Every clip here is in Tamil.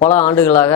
பல ஆண்டுகளாக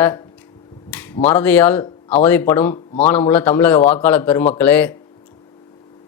மறதியால் அவதிப்படும் மானமுள்ள தமிழக வாக்காளர் பெருமக்களே,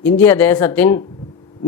இந்திய தேசத்தின்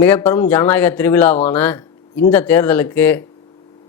மிக பெரும் ஜனநாயக திருவிழாவான இந்த தேர்தலுக்கு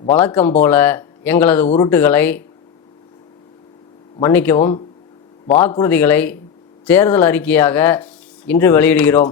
வழக்கம் போல எங்களது உருட்டுகளை, மன்னிக்கவும், வாக்குறுதிகளை தேர்தல் அறிக்கையாக இன்று வெளியிடுகிறோம்.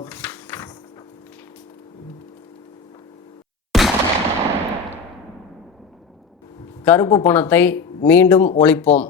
கருப்பு பணத்தை மீண்டும் ஒழிப்போம்.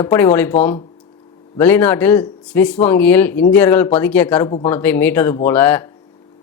எப்படி ஒழிப்போம்? வெளிநாட்டில் ஸ்விஸ் வங்கியில் இந்தியர்கள் பதுக்கிய கருப்பு பணத்தை மீட்டது போல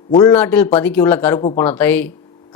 உள்நாட்டில் பதுக்கியுள்ள கருப்பு பணத்தை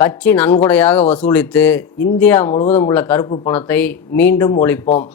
கட்சி நன்கொடையாக வசூலித்து இந்தியா முழுவதும் உள்ள கருப்பு பணத்தை மீண்டும் ஒழிப்போம்.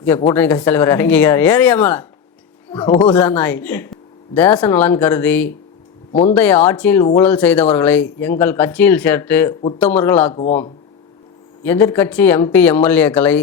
இங்கே கூட்டணி கட்சி தலைவர் இறங்குகிறார். ஏரியா மேலே ஊதானாய். தேச நலன் கருதி முந்தைய ஆட்சியில் ஊழல் செய்தவர்களை எங்கள் கட்சியில் சேர்த்து உத்தமர்கள் ஆக்குவோம். எதிர்க்கட்சி எம்பி எம்எல்ஏக்களை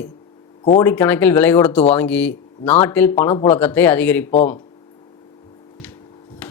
கோடிக்கணக்கில் விலை கொடுத்து வாங்கி நாட்டில் பணப்புழக்கத்தை அதிகரிப்போம்.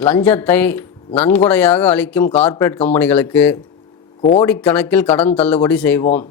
லஞ்சத்தை நன்கொடையாக அளிக்கும் கார்ப்பரேட் கம்பெனிகளுக்கு கோடிக்கணக்கில் கடன் தள்ளுபடி செய்வோம்.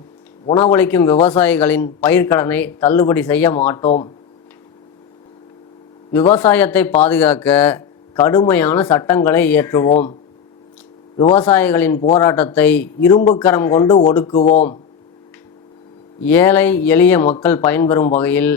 உணவளிக்கும் விவசாயிகளின் பயிர்க்கடனை தள்ளுபடி செய்ய மாட்டோம். விவசாயத்தை பாதுகாக்க கடுமையான சட்டங்களை இயற்றுவோம். விவசாயிகளின் போராட்டத்தை இரும்புக்கரம் கொண்டு ஒடுக்குவோம். ஏழை எளிய மக்கள் பயன்பெறும் வகையில்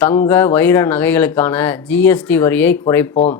தங்க வைர நகைகளுக்கான ஜிஎஸ்டி வரியை குறைப்போம்.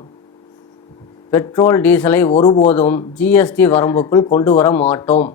பெட்ரோல் டீசலை ஒருபோதும் ஜிஎஸ்டி வரம்புக்குள் கொண்டு வர மாட்டோம்.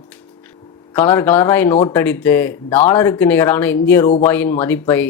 கலராய் நோட்டடித்து டாலருக்கு நிகரான இந்திய ரூபாயின் மதிப்பை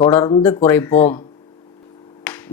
தொடர்ந்து குறைப்போம்.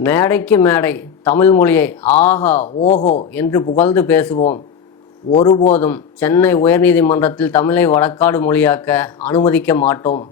மேடைக்கு மேடை தமிழ் மொழியை ஆஹா ஓஹோ என்று புகழ்ந்து பேசுவோம். ஒருபோதும் சென்னை உயர்நீதிமன்றத்தில் தமிழை வழக்காடு மொழியாக்க அனுமதிக்க மாட்டோம்.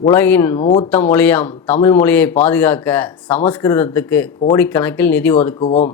உலகின் மூத்த மொழியாம் தமிழ் மொழியை பாதுகாக்க சமஸ்கிருதத்துக்கு கோடிக்கணக்கில் நிதி ஒதுக்குவோம்.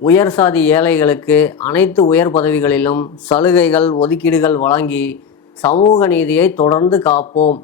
உயர் சாதி ஏழைகளுக்கு அனைத்து உயர் பதவிகளிலும் சலுகைகள், ஒதுக்கீடுகள் வழங்கி சமூக நீதியை தொடர்ந்து காப்போம்.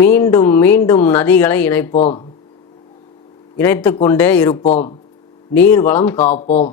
மீண்டும் மீண்டும் நதிகளை இணைப்போம். இணைத்து கொண்டே இருப்போம். நீர்வளம் காப்போம்.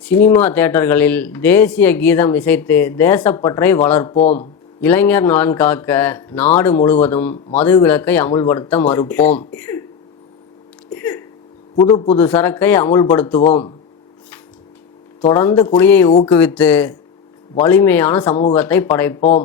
சினிமா தியேட்டர்களில் தேசிய கீதம் இசைத்து தேசப்பற்றை வளர்ப்போம். இளைஞர் நலன் காக்க நாடு முழுவதும் மது விலக்கை அமுல்படுத்த மறுப்போம். புது சரக்கை அமுல்படுத்துவோம். தொடர்ந்து குடியை ஊக்குவித்து வலிமையான சமூகத்தை படைப்போம்.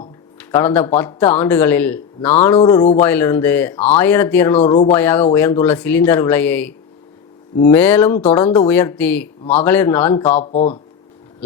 கடந்த 10 ஆண்டுகளில் 400 ரூபாயிலிருந்து 1200 ரூபாயாக உயர்ந்துள்ள சிலிண்டர் விலையை மேலும் தொடர்ந்து உயர்த்தி மகளிர் நலன் காப்போம்.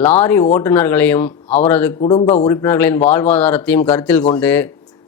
லாரி ஓட்டுநர்களையும் அவரது குடும்ப உறுப்பினர்களின் வாழ்வாதாரத்தையும் கருத்தில் கொண்டு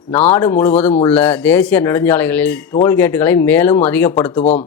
நாடு முழுவதும் உள்ள தேசிய நெடுஞ்சாலைகளில் டோல்கேட்டுகளை மேலும் அதிகப்படுத்துவோம்.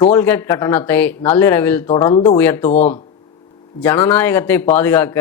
டோல்கேட் கட்டணத்தை நள்ளிரவில் தொடர்ந்து உயர்த்துவோம். ஜனநாயகத்தை பாதுகாக்க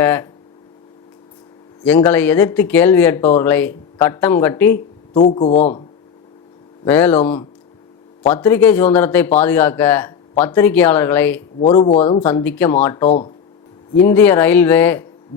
எங்களை எதிர்த்து கேள்வி கேட்பவர்களை கட்டம் கட்டி தூக்குவோம். மேலும் பத்திரிகை சுதந்திரத்தை பாதுகாக்க பத்திரிகையாளர்களை ஒருபோதும் சந்திக்க மாட்டோம். இந்திய ரயில்வே,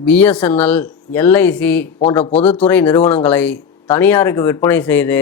பிஎஸ்என்எல், எல்ஐசி போன்ற பொதுத்துறை நிறுவனங்களை தனியாருக்கு விற்பனை செய்து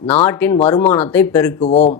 நாட்டின் வருமானத்தை பெருக்குவோம்.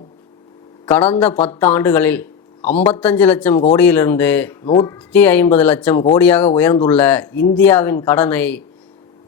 கடந்த 10 ஆண்டுகளில் 55 லட்சம் கோடியிலிருந்து 150 லட்சம் கோடியாக உயர்ந்துள்ள இந்தியாவின் கடனை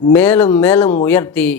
மேலும் மேலும் உயர்த்தி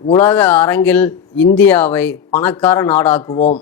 உலக அரங்கில் இந்தியாவை பணக்கார நாடாக்குவோம்.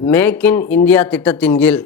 மேக் இன் இந்தியா திட்டத்தின் கீழ்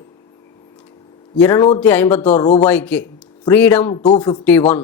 251 ரூபாய்க்கு ஃப்ரீடம் 251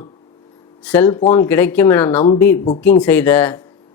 செல்போன் கிடைக்கும் என நம்பி புக்கிங் செய்த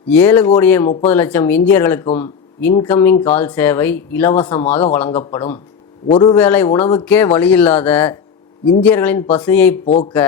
7,30,00,000 இந்தியர்களுக்கும் இன்கமிங் கால் சேவை இலவசமாக வழங்கப்படும். ஒருவேளை உணவுக்கே வழியில்லாத இந்தியர்களின் பசியை போக்க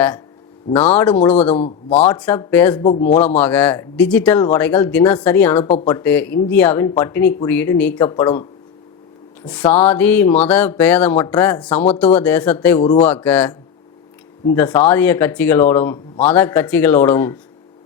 நாடு முழுவதும் வாட்ஸ்அப், ஃபேஸ்புக் மூலமாக டிஜிட்டல் வடைகள் தினசரி அனுப்பப்பட்டு இந்தியாவின் பட்டினி குறியீடு நீக்கப்படும். சாதி மத பேதமற்ற சமத்துவ தேசத்தை உருவாக்க இந்த சாதிய கட்சிகளோடும் மத கட்சிகளோடும்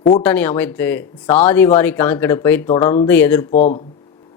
கூட்டணி அமைத்து சாதிவாரி கணக்கெடுப்பை தொடர்ந்து எதிர்ப்போம்.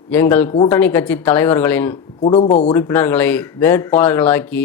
எங்கள் கூட்டணி கட்சி தலைவர்களின் குடும்ப உறுப்பினர்களை வேட்பாளர்களாக்கி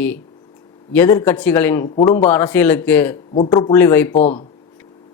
எதிர்க்கட்சிகளின் குடும்ப அரசியலுக்கு முற்றுப்புள்ளி வைப்போம்.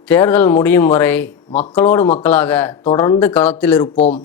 தேர்தல் முடியும் வரை மக்களோடு மக்களாக தொடர்ந்து களத்தில் இருப்போம்.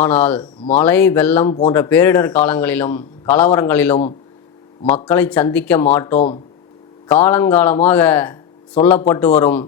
ஆனால் மழை, வெள்ளம் போன்ற பேரிடர் காலங்களிலும் கலவரங்களிலும் மக்களை சந்திக்க மாட்டோம். காலங்காலமாக சொல்லப்பட்டு வரும்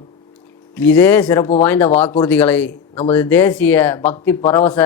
இதே சிறப்பு வாய்ந்த வாக்குறுதிகளை நமது தேசிய பக்தி பரவச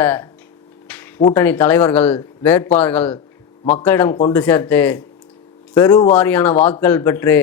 கூட்டணி தலைவர்கள் வேட்பாளர்கள் மக்களிடம் கொண்டு சேர்த்து பெருவாரியான வாக்குகள் பெற்று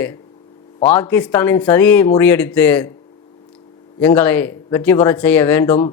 பாகிஸ்தானின் சதியை முறியடித்து எங்களை வெற்றி பெறச் செய்ய வேண்டும்.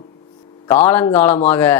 காலங்காலமாக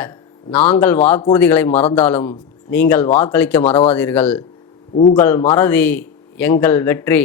நாங்கள் வாக்குறுதிகளை மறந்தாலும் நீங்கள் வாக்களிக்க மறவாதீர்கள். உங்கள் மறதி எங்கள் வெற்றி.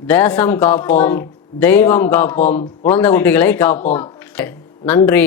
தேசம் காப்போம், தெய்வம் காப்போம், குழந்தை குட்டிகளை காப்போம். நன்றி.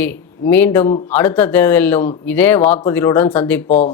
மீண்டும் அடுத்த தேர்தலிலும் இதே வாக்குறுதிகளுடன் சந்திப்போம்.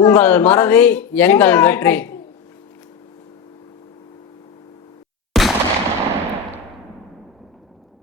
உங்கள் மறதி எங்கள் வெற்றி.